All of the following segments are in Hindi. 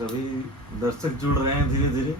सभी दर्शक जुड़ रहे हैं धीरे धीरे,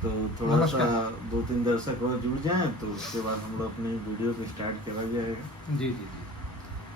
तो थोड़ा सा नमस्कार। 2-3 दर्शक और जुड़ जाएं तो उसके बाद हम लोग अपनी वीडियो को स्टार्ट करा जाएगा। जी जी जी।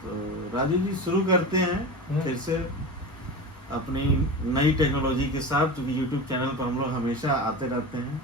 तो राजू जी शुरू करते हैं फिर से अपनी नई टेक्नोलॉजी के साथ, क्योंकि यूट्यूब चैनल पर हम लोग हमेशा आते रहते हैं।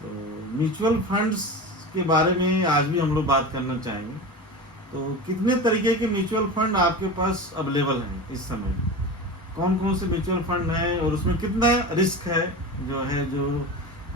तो म्यूचुअल फंड्स के बारे में आज भी हम लोग बात करना चाहेंगे। तो कितने तरीके के म्यूचुअल फंड आपके पास अवेलेबल हैं इस समय? कौन कौन से म्यूचुअल फंड हैं और उसमें कितना रिस्क है, जो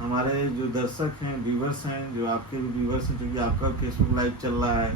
हमारे जो दर्शक हैं, व्यूवर्स हैं, जो आपके भी व्यूवर्स हैं, क्योंकि आपका फेसबुक लाइव चल रहा है,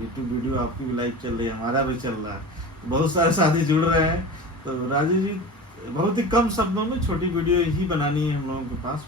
यूट्यूब वीडियो आपकी भी लाइव चल रही है, हमारा भी चल रहा है, बहुत सारे साथी जुड़ रहे हैं। तो राजू जी, बहुत ही कम शब्दों में छोटी वीडियो ही बनानी है हम लोगों के पास।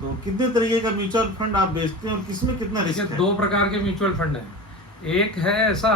तो कितने तरीके का म्यूचुअल फंड आप बेचते हैं और किसमें कितना रिस्क है? 2 प्रकार के म्यूचुअल फंड हैं। एक है ऐसा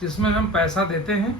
जिसमें हम पैसा देते हैं,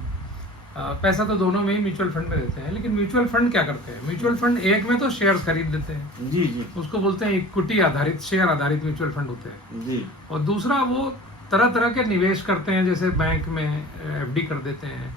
पैसा तो दोनों में ही म्यूचुअल फंड में देते हैं, लेकिन म्यूचुअल फंड क्या करते हैं? म्यूचुअल फंड एक में तो शेयर्स खरीद लेते हैं, जी जी, उसको बोलते हैं इक्विटी आधारित, शेयर आधारित म्यूचुअल फंड होते हैं जी। और दूसरा वो तरह तरह के निवेश करते हैं, जैसे बैंक में एफडी कर देते हैं,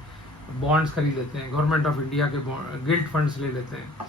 बॉन्ड्स खरीद लेते हैं, गवर्नमेंट ऑफ इंडिया के गिल्ट फंड्स ले लेते हैं,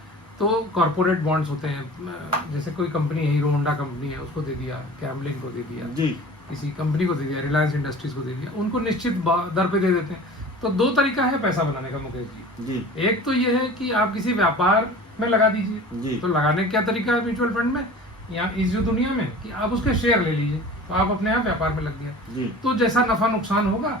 तो कॉर्पोरेट बॉन्ड्स होते हैं, जैसे कोई कंपनी है, हीरो होंडा कंपनी है, उसको दे दिया, कैमलिन को दे दिया, जी, किसी कंपनी को दे दिया, रिलायंस इंडस्ट्रीज को दे दिया, उनको निश्चित दर पे दे देते हैं। तो 2 तरीका है पैसा बनाने का मुकेश जी। एक तो ये है कि आप किसी व्यापार में लगा जी। दीजिए, तो लगाने का क्या तरीका है म्यूचुअल फंड में या इस जो दुनिया में कि आप उसके शेयर ले लीजिए, तो आप अपने आप व्यापार में लग गया, जी। तो जैसा नफा नुकसान होगा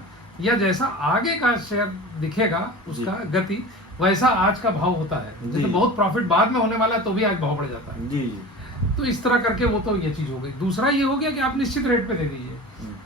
या जैसा आगे का शेयर दिखेगा उसका गति, वैसा आज का भाव होता है। जैसे बहुत प्रॉफिट बाद में होने वाला है तो भी आज भाव बढ़ जाता है। जी जी। तो इस तरह करके वो तो ये चीज हो गई। दूसरा ये हो गया कि आप निश्चित रेट पे दे दीजिए,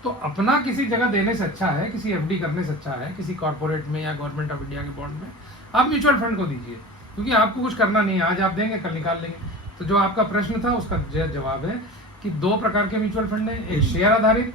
तो अपना किसी जगह देने से अच्छा है, किसी एफडी करने से अच्छा है, किसी कॉर्पोरेट में या गवर्नमेंट ऑफ इंडिया के बॉन्ड में आप म्यूचुअल फंड को दीजिए, क्योंकि आपको कुछ करना नहीं है, आज आप देंगे कल निकाल लेंगे। तो जो आपका प्रश्न था उसका जवाब है कि 2 प्रकार के म्यूचुअल फंड है, एक शेयर आधारित,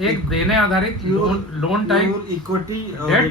एक देने आधारित, लोन टाइप, इक्विटी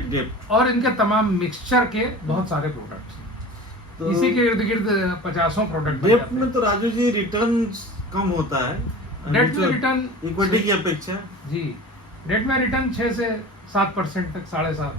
डेट, और इनके तमाम मिक्सचर के बहुत सारे प्रोडक्ट्स हैं। तो इसी के इर्द गिर्द 50 प्रोडक्ट डेट में तो राजू जी रिटर्न कम होता है, डेट में रिटर्न इक्विटी की अपेक्षा। जी, डेट में रिटर्न 6 से 7% तक, 7.5,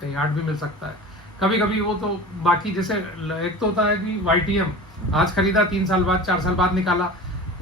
कहीं 8 भी मिल सकता है कभी कभी। वो तो बाकी जैसे एक तो होता है कि YTM, आज खरीदा 3 साल बाद 4 साल बाद निकाला,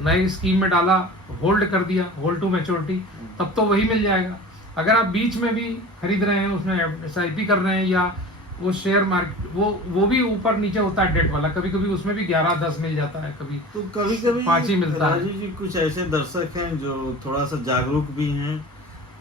नई स्कीम में डाला, होल्ड कर दिया, होल्ड टू मैच्योरिटी, तब तो वही मिल जाएगा। अगर आप बीच में भी खरीद रहे हैं, उसमें SIP कर रहे हैं, या वो शेयर मार्केट, वो भी ऊपर नीचे होता है डेट वाला, कभी कभी उसमें भी 11-10 मिल जाता है, कभी तो कभी कभी 5 ही मिलता है। राजू जी, कुछ ऐसे दर्शक हैं जो थोड़ा सा जागरूक भी हैं,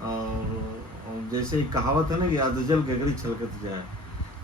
और जैसे कहावत है ना कि आदजल गगरी छलकत जाए,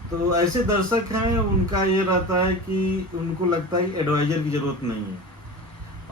तो ऐसे दर्शक हैं, उनका ये रहता है कि उनको लगता है कि एडवाइजर की जरूरत नहीं है,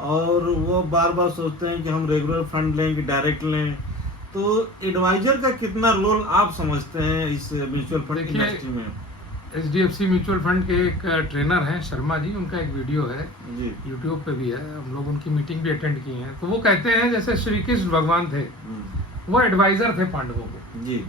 और वो बार बार सोचते हैं कि हम रेगुलर फंड लें कि डायरेक्ट लें। तो एडवाइजर का कितना रोल आप समझते हैं इस म्यूचुअल फंड इंडस्ट्री में? HDFC म्यूचुअल फंड के एक ट्रेनर हैं शर्मा जी, उनका एक वीडियो है जी, यूट्यूब पे भी है, हम लोग उनकी मीटिंग भी अटेंड की है। तो वो कहते हैं जैसे श्री कृष्ण भगवान थे, वो एडवाइजर थे पांडवों को, जी,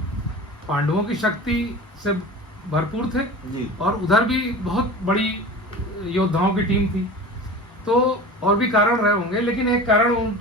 पांडवों की शक्ति से भरपूर थे, जी, और उधर भी बहुत बड़ी योद्धाओं की टीम थी, तो और भी कारण रहे होंगे, लेकिन एक कारण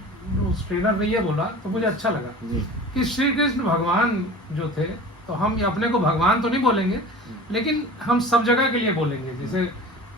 उस ट्रेनर ने ये बोला तो मुझे अच्छा लगा जी, कि श्री कृष्ण भगवान जो थे, तो हम अपने को भगवान तो नहीं बोलेंगे, लेकिन हम सब जगह के लिए बोलेंगे। जैसे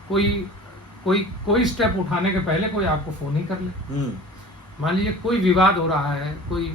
कोई स्टेप उठाने के पहले कोई आपको फोन ही कर ले, मान लीजिए कोई विवाद हो रहा है, कोई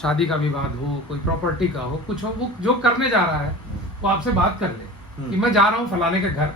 शादी का विवाद हो, कोई प्रॉपर्टी का हो, कुछ हो, वो जो करने जा रहा है वो आपसे बात कर ले कि मैं जा रहा हूँ फलाने के घर,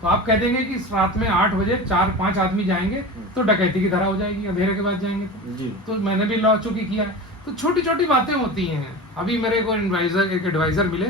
तो आप कह देंगे कि रात में 8 बजे 4-5 आदमी जाएंगे तो डकैती की तरह हो जाएगी, अंधेरे के बाद जाएंगे तो मैंने भी लॉ चुकी किया है। तो छोटी छोटी बातें होती हैं। अभी मेरे को एक एडवाइजर मिले,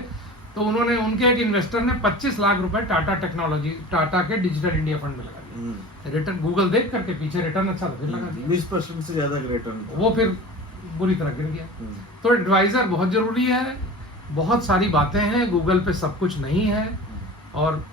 तो उन्होंने, उनके एक इन्वेस्टर ने 25 लाख रुपए टाटा के डिजिटल इंडिया फंड में लगा दिया। रिटर्न गूगल देख करके पीछे रिटर्न अच्छा था, फिर लगा दिया 20% से ज्यादा रिटर्न, वो फिर बुरी तरह गिर गया। तो एडवाइजर बहुत जरूरी है, बहुत सारी बातें हैं, गूगल पे सब कुछ नहीं है, और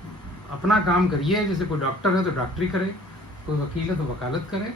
अपना काम करिए। जैसे कोई डॉक्टर है तो डॉक्टरी करे, कोई वकील है तो वकालत करे।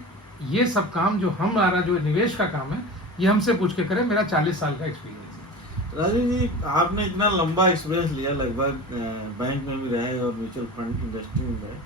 ये सब काम जो हमारा जो निवेश का काम है, ये हमसे पूछ के करें। मेरा 40 साल का एक्सपीरियंस है। राजू जी, आपने इतना लंबा एक्सपीरियंस लिया, लगभग बैंक में भी रहे और म्यूचुअल फंड इंडस्ट्री में रहे,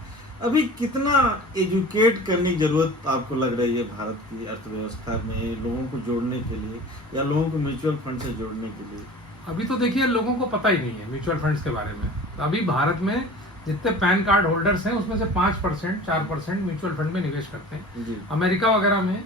अभी कितना एजुकेट करने की जरूरत आपको लग रही है भारत की अर्थव्यवस्था में लोगों को जोड़ने के लिए, या लोगों को म्यूचुअल फंड से जोड़ने के लिए? अभी तो देखिए लोगों को पता ही नहीं है म्यूचुअल फंड्स के बारे में। अभी भारत में जितने पैन कार्ड होल्डर्स हैं उसमें से 5% 4% म्यूचुअल फंड में निवेश करते हैं। जी। अमेरिका वगैरह में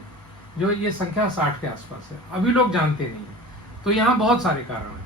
जो ये संख्या 60 के आसपास है, अभी लोग जानते नहीं है। तो यहाँ बहुत सारे कारण हैं।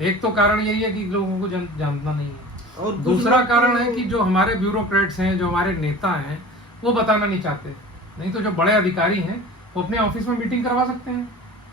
एक तो कारण यही है कि लोगों को जानना नहीं है, और दूसरा कारण है कि जो हमारे ब्यूरोक्रेट्स हैं, जो हमारे नेता हैं, वो बताना नहीं चाहते। नहीं तो जो बड़े अधिकारी हैं वो अपने ऑफिस में मीटिंग करवा सकते हैं,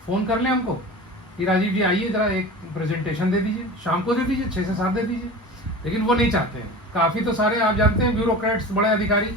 फोन कर लें हमको कि राजीव जी आइए जरा एक प्रेजेंटेशन दे दीजिए, शाम को दे दीजिए, 6 से 7 दे दीजिए। लेकिन वो नहीं चाहते हैं। काफी तो सारे आप जानते हैं ब्यूरोक्रेट्स, बड़े अधिकारी,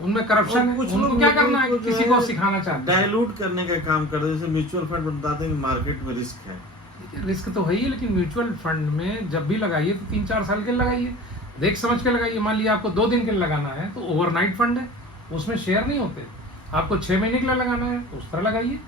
उनमें करप्शन है। उनको क्या करना है, किसी को सिखाना चाहते हैं, डाइल्यूट करने का काम कर रहे हैं। जैसे म्यूचुअल फंड बताते हैं कि मार्केट में रिस्क है, रिस्क तो है ही, लेकिन म्यूचुअल फंड में जब भी लगाइए तो 3-4 साल के लगाइए, देख समझ के लगाइए। मान लिया आपको 2 दिन के लिए लगाना है तो ओवरनाइट फंड है, उसमें शेयर नहीं होते। आपको 6 महीने के लिए लगाना है तो उस तरह लगाइए।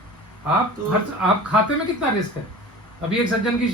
आप खाते में कितना रिस्क है। अभी एक सज्जन की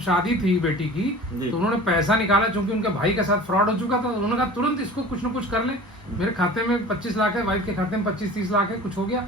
शादी थी बेटी की, तो उन्होंने पैसा निकाला, चूंकि उनके भाई के साथ फ्रॉड हो चुका था। उन्होंने कहा तुरंत इसको कुछ ना कुछ कर ले, मेरे खाते में 25 लाख है, वाइफ के खाते में 25-30 लाख है, कुछ हो गया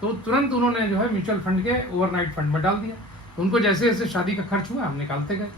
तो तुरंत उन्होंने जो है म्यूचुअल फंड के ओवरनाइट फंड में डाल दिया। उनको जैसे जैसे शादी का खर्च हुआ हम निकालते गए।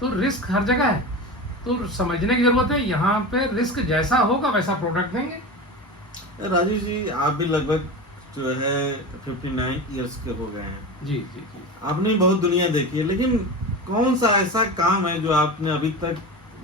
तो रिस्क हर जगह है, तो समझने की जरूरत है। यहाँ पे रिस्क जैसा होगा वैसा प्रोडक्ट देंगे। राजीव जी, आप भी लगभग जो है 59 ईयर्स के हो गए हैं। जी जी जी। आपने बहुत दुनिया देखी है, लेकिन कौन सा ऐसा काम है जो आपने अभी तक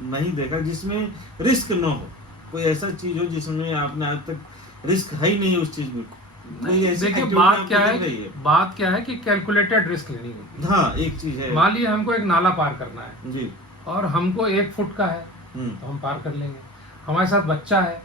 नहीं देखा जिसमें रिस्क न हो? कोई ऐसा चीज हो जिसमें आपने आज तक रिस्क है ही नहीं उस चीज में? देखिए बात क्या है कि कैलकुलेटेड रिस्क लेनी होती है। हाँ, एक चीज है, मान लीजिए हमको एक नाला पार करना है जी, और हमको 1 फुट का है तो हम पार कर लेंगे। हमारे साथ बच्चा है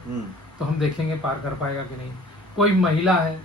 तो हम देखेंगे पार कर पाएगा कि नहीं। कोई महिला है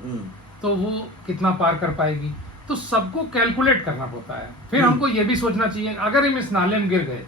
तो वो कितना पार कर पाएगी। तो सबको कैलकुलेट करना पड़ता है। फिर हमको ये भी सोचना चाहिए अगर हम इस नाले में गिर गए,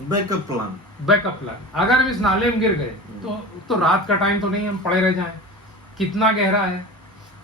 बैकअप प्लान। अगर हम इस नाले में गिर गए तो रात का टाइम तो नहीं हम पड़े रह जाएं। कितना गहरा है,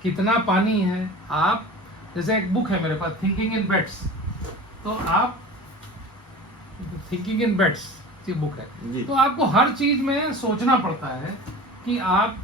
कितना पानी है। आप जैसे एक बुक है मेरे पास, थिंकिंग इन बेट्स, तो आप थिंकिंग इन बेट्स की बुक है। तो आपको हर चीज में सोचना पड़ता है कि आप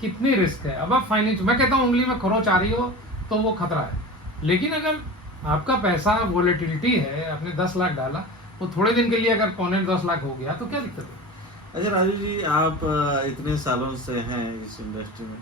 कितनी रिस्क है। अब आप फाइनेंस, मैं कहता हूँ उंगली में खरोच आ रही हो तो वो खतरा है, लेकिन अगर आपका पैसा वोलेटिलिटी है, आपने 10 लाख डाला, वो थोड़े दिन के लिए अगर 10 लाख हो गया तो क्या दिक्कत है। अच्छा राजू जी, आप इतने सालों से हैं इस इंडस्ट्री में,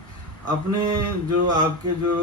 अपने जो आपके जो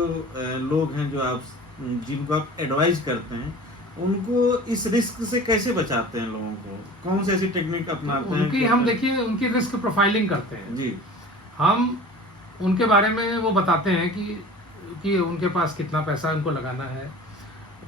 लोग हैं, जो आप जिनको आप एडवाइस करते हैं, उनको इस रिस्क से कैसे बचाते हैं? लोगों को कौन सी ऐसी टेक्निक अपनाते हैं? उनकी हम देखिए उनकी रिस्क प्रोफाइलिंग करते हैं जी। हम उनके बारे में वो बताते हैं कि उनके पास कितना पैसा उनको लगाना है,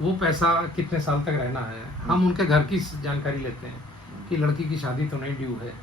वो पैसा कितने साल तक रहना है। हम उनके घर की जानकारी लेते हैं कि लड़की की शादी तो नहीं ड्यू है,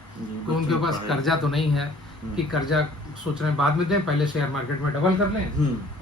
तो उनके पास कर्जा तो नहीं है कि कर्जा सोच रहे हैं बाद में दें, पहले शेयर मार्केट में डबल कर लें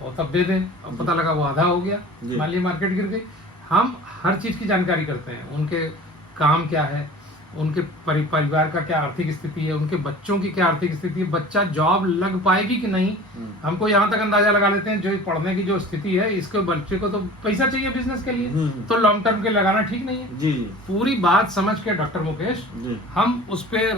और तब दे दें। अब पता लगा वो आधा हो गया, मान लीजिए मार्केट गिर गई। हम हर चीज की जानकारी करते हैं, उनके काम क्या है, उनके परिवार का क्या आर्थिक स्थिति है, उनके बच्चों की क्या आर्थिक स्थिति है, बच्चा जॉब लग पाएगी कि नहीं। हमको यहाँ तक अंदाजा लगा लेते हैं जो पढ़ने की जो स्थिति है, इसके बच्चे को तो पैसा चाहिए बिजनेस के लिए, तो लॉन्ग टर्म के लगाना ठीक नहीं है। जी। पूरी बात समझ के डॉक्टर मुकेश हम उस पर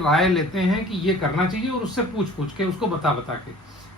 राय लेते हैं कि ये करना चाहिए, और उससे पूछ के उसको बता के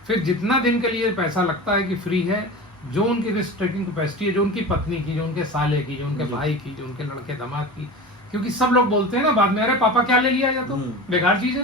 फिर जितना दिन के लिए पैसा लगता है कि फ्री है, जो उनकी रिस्क टेकिंग कैपेसिटी है, जो उनकी पत्नी की, जो उनके साले की, जो उनके भाई की, जो उनके लड़के दामाद की, क्योंकि सब लोग बोलते हैं ना बाद में, अरे पापा क्या ले लिया, या तो बेकार चीज है,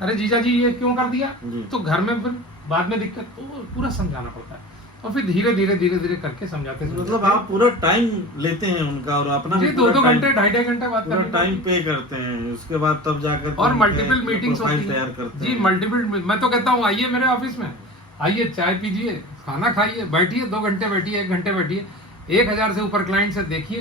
अरे जीजा जी ये क्यों कर दिया, तो घर में फिर बाद में दिक्कत। तो पूरा समझाना पड़ता है और फिर धीरे धीरे करके समझाते हैं। मतलब आप पूरा टाइम लेते हैं उनका और अपना 2 घंटे 2.5 घंटे बात पूरा टाइम पे करते हैं, उसके बाद तब जाकर और मल्टीपल मीटिंग्स होती है जी। मल्टीपल, मैं तो कहता हूँ आइए मेरे ऑफिस में, आइए चाय पीजिए, खाना खाइए, बैठिए 2 घंटे बैठिए, 1 घंटे बैठिए, 1000 से ऊपर क्लाइंट से देखिए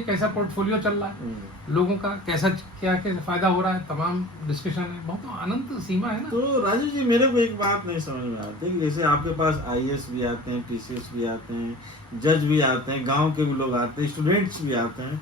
कैसा पोर्टफोलियो चल रहा है लोगों का, कैसा क्या फायदा हो रहा है, तमाम डिस्कशन है, बहुत अनंत सीमा है ना। तो राजू जी, मेरे को एक बात नहीं समझ में आती, जैसे आपके पास IAS भी आते हैं, TCS भी आते हैं, जज भी आते हैं, गांव के भी लोग आते हैं, स्टूडेंट्स भी आते हैं,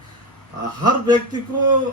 हर व्यक्ति को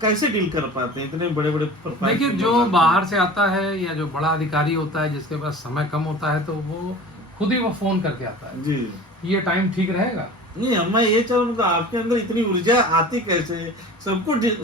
कैसे डील कर पाते हैं इतने बड़े बड़े प्रोफाइल? देखिए, जो बाहर से आता है या जो बड़ा अधिकारी होता है जिसके पास समय कम होता है, तो वो खुद ही वो फोन करके आता है जी, ये टाइम ठीक रहेगा। नहीं, मैं ये चाहूँ तो आपके अंदर इतनी ऊर्जा आती कैसे, सबको डील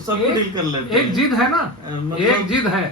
कर लेते हैं? एक जिद है ना, एक जिद है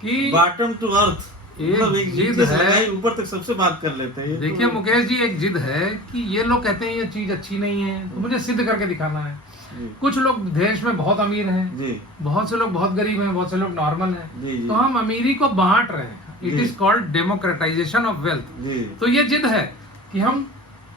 कि बॉटम टू अर्थ। मतलब एक जिद नीचे से है। लगाई ऊपर तक सबसे बात कर लेते हैं। ये देखिए तो- मुकेश जी, एक जिद है कि ये लोग कहते हैं ये चीज अच्छी नहीं है, तो मुझे सिद्ध करके दिखाना है। जी कुछ लोग देश में बहुत अमीर हैं, जी बहुत से लोग बहुत गरीब हैं, बहुत से लोग नॉर्मल हैं, जी जी तो हम अमीरी को बांट रहे हैं। इट जी। Is called democratization of wealth. जी तो ये जिद है कि हम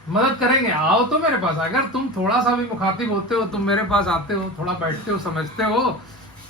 मदद करेंगे, आओ तो मेरे पास। अगर तुम थोड़ा सा भी मुखातिब होते हो, तुम मेरे पास आते हो, थोड़ा बैठते हो, समझते हो,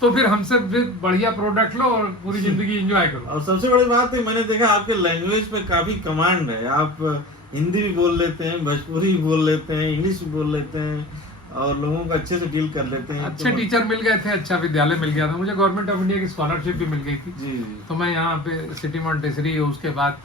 तो फिर हमसे भी बढ़िया प्रोडक्ट लो और पूरी जिंदगी एंजॉय करो। और सबसे बड़ी बात है, मैंने देखा आपके लैंग्वेज पे काफी कमांड है। आप हिंदी भी बोल लेते हैं, भोजपुरी भी बोल लेते हैं, इंग्लिश भी बोल लेते हैं और लोगों को अच्छे से डील कर लेते हैं। अच्छे टीचर मिल गए थे, अच्छा विद्यालय मिल गया था मुझे, गवर्नमेंट ऑफ इंडिया की स्कॉलरशिप भी मिल गई थी। जी जी तो मैं यहाँ पे सिटी मॉन्टेसरी, उसके बाद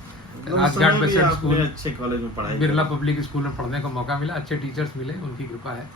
मतलब राजघाट समय भी बेसेंट आपने स्कूल, अच्छे कॉलेज में पढ़ाई बिरला करी। पब्लिक स्कूल में पढ़ने का मौका मिला। अच्छे टीचर्स मिले, उनकी कृपा है।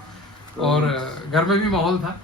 तो- और घर में भी माहौल था,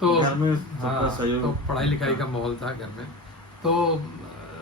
तो घर में सबका हाँ, सहयोग। तो पढ़ाई लिखाई का माहौल था घर में। तो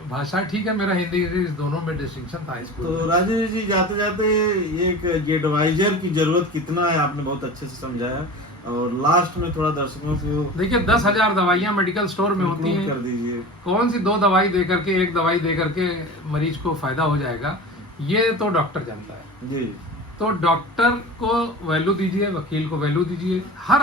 भाषा ठीक है, मेरा हिंदी इंग्लिश दोनों में डिस्टिंक्शन था स्कूल तो में। राजीव जी, जाते जाते एक एडवाइजर की जरूरत कितना है आपने बहुत अच्छे से समझाया। और लास्ट में थोड़ा दर्शकों को देखिए 10,000 दवाइयां मेडिकल स्टोर में होती conclude हैं, कर दीजिए। कौन सी 2 दवाई दे करके, 1 दवाई दे करके मरीज को फायदा हो जाएगा, ये तो डॉक्टर जानता है। जी तो डॉक्टर को वैल्यू दीजिए, वकील को वैल्यू दीजिए, हर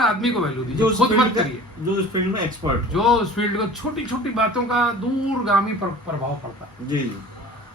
आदमी को वैल्यू जो दीजिए, उस खुद फील्ड मत का- करिए। जो उस फील्ड में एक्सपर्ट हो। जो उस फील्ड को छोटी छोटी बातों का दूरगामी प्रभाव पड़ता है। जी जी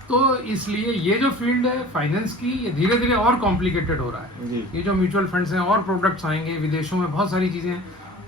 तो इसलिए ये जो फील्ड है फाइनेंस की, ये धीरे धीरे और कॉम्प्लिकेटेड हो रहा है। जी ये जो म्यूचुअल फंड्स हैं और प्रोडक्ट्स आएंगे, विदेशों में बहुत सारी चीजें हैं।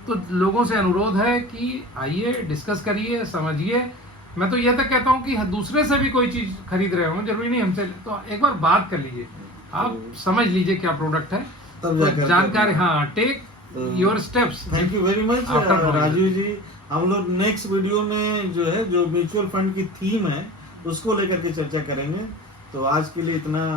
तो लोगों से अनुरोध है कि आइए, डिस्कस करिए, समझिए। मैं तो ये तक कहता हूँ कि दूसरे से भी कोई चीज खरीद रहे हो, जरूरी नहीं हमसे, तो एक बार बात कर लीजिए, आप समझ लीजिए क्या प्रोडक्ट है, तब तो जाकर जानकारी, हाँ, टेक तो- your steps. Thank you very much After knowing Rajiv ji. हम लोग नेक्स्ट वीडियो में जो है, जो म्यूचुअल फंड की थीम है, उसको लेकर के चर्चा करेंगे। तो आज के लिए इतना।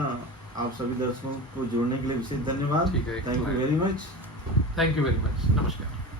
आप सभी दर्शकों को जोड़ने के लिए विशेष धन्यवाद। ठीक है, thank you very much. Thank you very much, नमस्कार।